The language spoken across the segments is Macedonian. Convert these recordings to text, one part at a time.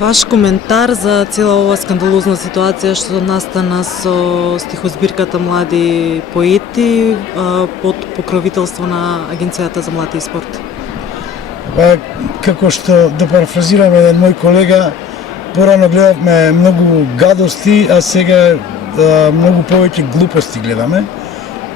Ваш коментар за цела оваа скандалозна ситуација што настана со стихозбирката Млади поети под покровителство на Агенцијата за млади и спорт? Како што да парафразираме еден мој колега, порано гледавме многу гадости, а сега многу повеќе глупости гледаме.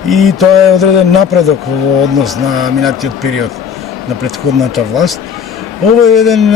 И тоа е одреден напредок во однос на минатиот период на претходната власт. Ова е еден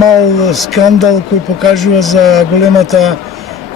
мал скандал кој покажува за големата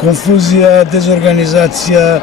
конфузија, дезорганизација,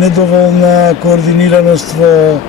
недоволна координираност во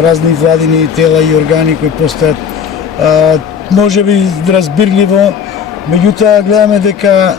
разни владини тела и органи кои постојат. Може би разбирливо, меѓутоа гледаме дека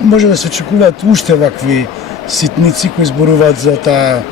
може да се очекуваат уште вакви ситници кои зборуваат за таа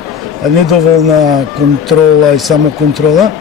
недоволна контрола и самоконтрола.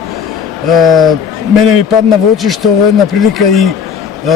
Мене ми падна во очи што во една прилика и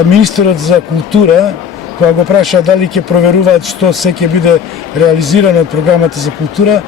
министерот за култура, кога го праша дали ќе проверуваат што се ќе биде реализирано од програмата за култура,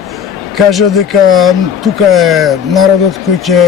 кажа дека тука е народот кој ќе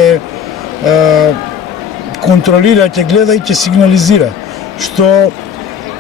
контролира, ќе гледа и ќе сигнализира, што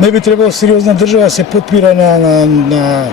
не би требало сериозна држава да се подпира на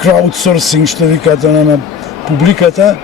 краудсорсинг, што викаат на публиката.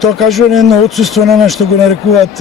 Тоа кажува едно отсуство на што го нарекуваат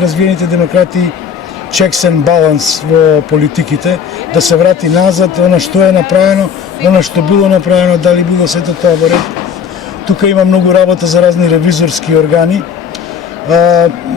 развиените демократи checks and balance во политиките, да се врати назад она што е направено, она што било направено, дали било сето тоа во ред. Тука има многу работа за разни ревизорски органи.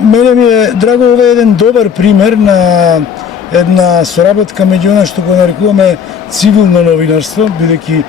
Мене ми е драго, ова е еден добар пример на една соработка меѓу она што го нарекуваме цивилно новинарство, бидејќи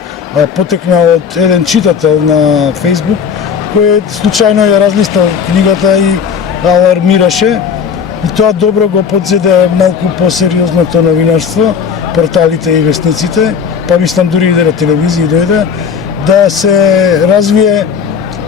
потекна од еден читател на Facebook, кој случајно ја разлистал книгата и алармираше. И тоа добро го подзеде малку посериозното новинарство, порталите и вестниците, па мислам дури и на телевизија дојде, да се развие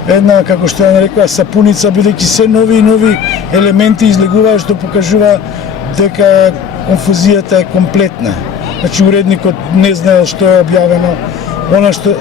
една, како што ја нарекува, сапуница, бидејќи се нови и нови елементи излегуваат што покажува дека конфузијата е комплетна. Значи уредникот не знаел што е објавено, она што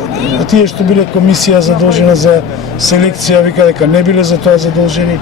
тие што биле комисија задолжена за селекција вика дека не биле за тоа задолжени.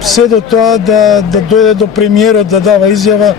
Се до тоа да дојде до премиерот да дава изјава,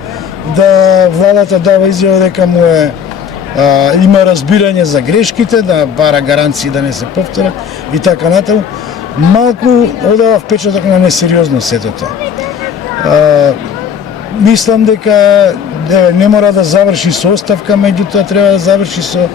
да владата дава изјава дека му е има разбирање за грешките, да бара гаранции да не се повторат и така натаму. Малку одава впечаток на несериозно сето тоа. Мислам дека не мора да заврши со оставка, меѓутоа треба да заврши со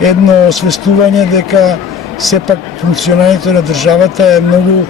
едно освестување дека сепак функционирањето на државата е многу,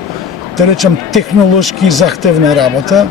да речам, технолошки захтевна работа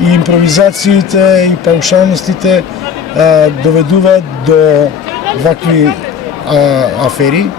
и импровизациите и паушалностите доведуваат до вакви афери,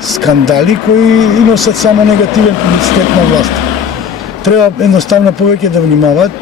скандали кои носат само негативен публицитет на власт. Треба едноставно повеќе да внимаваат.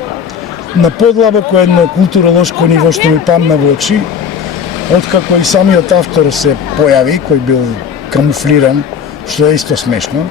На подлабоко едно културолошко ниво што ми памна во очи, откако и самиот автор се појави, кој бил камуфлиран, што е исто смешно,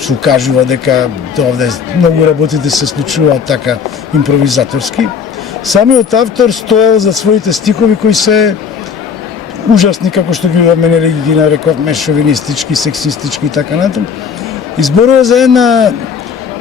што кажува дека овде многу работите се случуваат така импровизаторски. Самиот автор стоел за своите стихови кои се ужасни, како што ги мене ги нарекувавме шовинистички, сексистички и така натаму. Изборува за една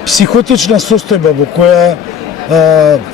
психотична состојба во која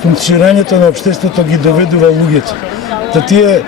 функционирањето на општеството ги доведува луѓето. Да тие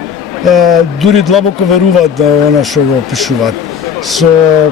дури длабоко веруваат да она што го опишуваат. Со,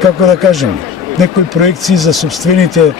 како да кажем, некои проекции за собствените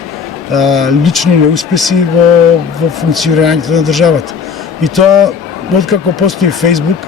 лични неуспеси во функционирањето на државата. И тоа, откако постои Facebook,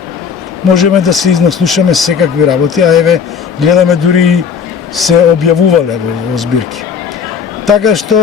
можеме да се изнаслушаме секакви работи, а еве, гледаме дури се објавувале во збирки. Така што,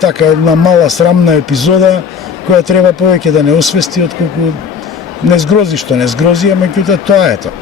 така една мала срамна епизода, која треба повеќе да не освести, отколку не згрози што не згрози, а меѓутоа тоа е тоа.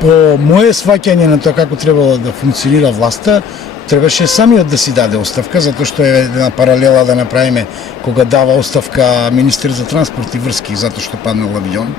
По моје сваќање на тоа како требало да функционира власта, требаше самиот да си даде оставка, затоа што е една паралела да направиме кога дава оставка министер за транспорт и врски, затоа што паднал авион.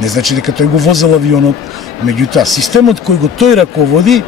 Не значи дека тој го возел авионот, меѓутоа системот кој го тој раководи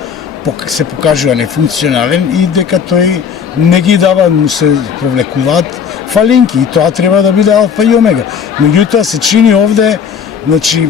се покажува нефункционален и дека тој не ги дава, му се провлекуваат фалинки и тоа треба да биде алфа и омега. Меѓутоа се чини овде, значи,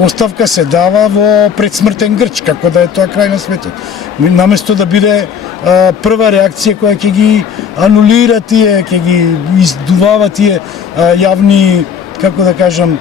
оставка се дава во предсмртен грч, како да е тоа крај на светот. Наместо да биде прва реакција која ќе ги анулира тие, ќе ги издувава тие јавни, како да кажам,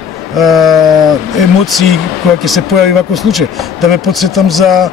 емоции која ќе се појави ваков случај. Да ме подсетам за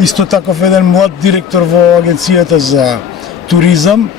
исто таков еден млад директор во агенцијата за туризам,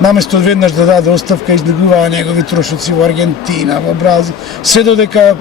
наместо веднаш да даде оставка, излегуваа негови трошоци во Аргентина, во Бразил, се додека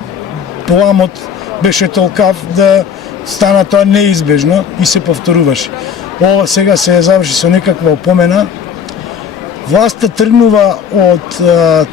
пламот беше толкав да стана тоа неизбежно и се повторуваше. Ова сега се заврши со некаква опомена. Власта тргнува од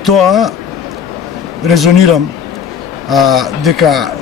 тоа, резонирам, дека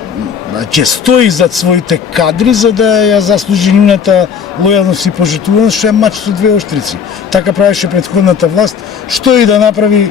ќе стои зад своите кадри за да ја заслужи нивната лојалност и пожртвуваност, што е мач со двеоштрици. Така правеше претходната власт, што и да направи,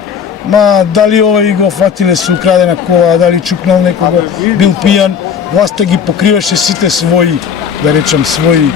дали овој го фатиле со украдена кола, дали чукнал некого, бил пијан, власта ги покриваше сите своји, да речам, своји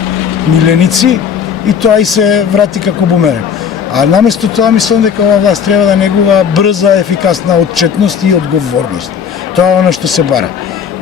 миленици и тоа и се врати како бумеранг. А наместо тоа мислам дека ова власт треба да негува брза, ефикасна отчетност и одговорност. Тоа е оно што се бара.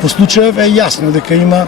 Во случајов е јасно дека има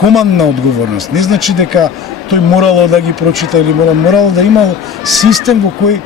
командна одговорност. Не значи дека тој морало да ги прочита или морало да има систем во кој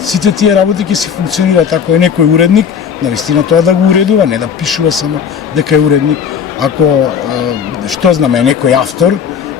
сите тие работи ќе се функционираат. Ако е некој уредник, навистина тоа да го уредува, не да пишува само дека е уредник. Ако, што знаме, некој автор,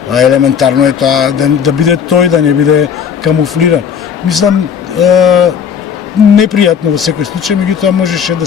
елементарно е тоа да биде тој, да не биде камуфлиран. Мислам, непријатно во секој случај, меѓутоа можеше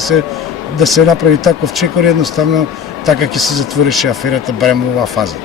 да се направи таков чекор, едноставно така ќе се затвореше аферата барем во оваа фаза.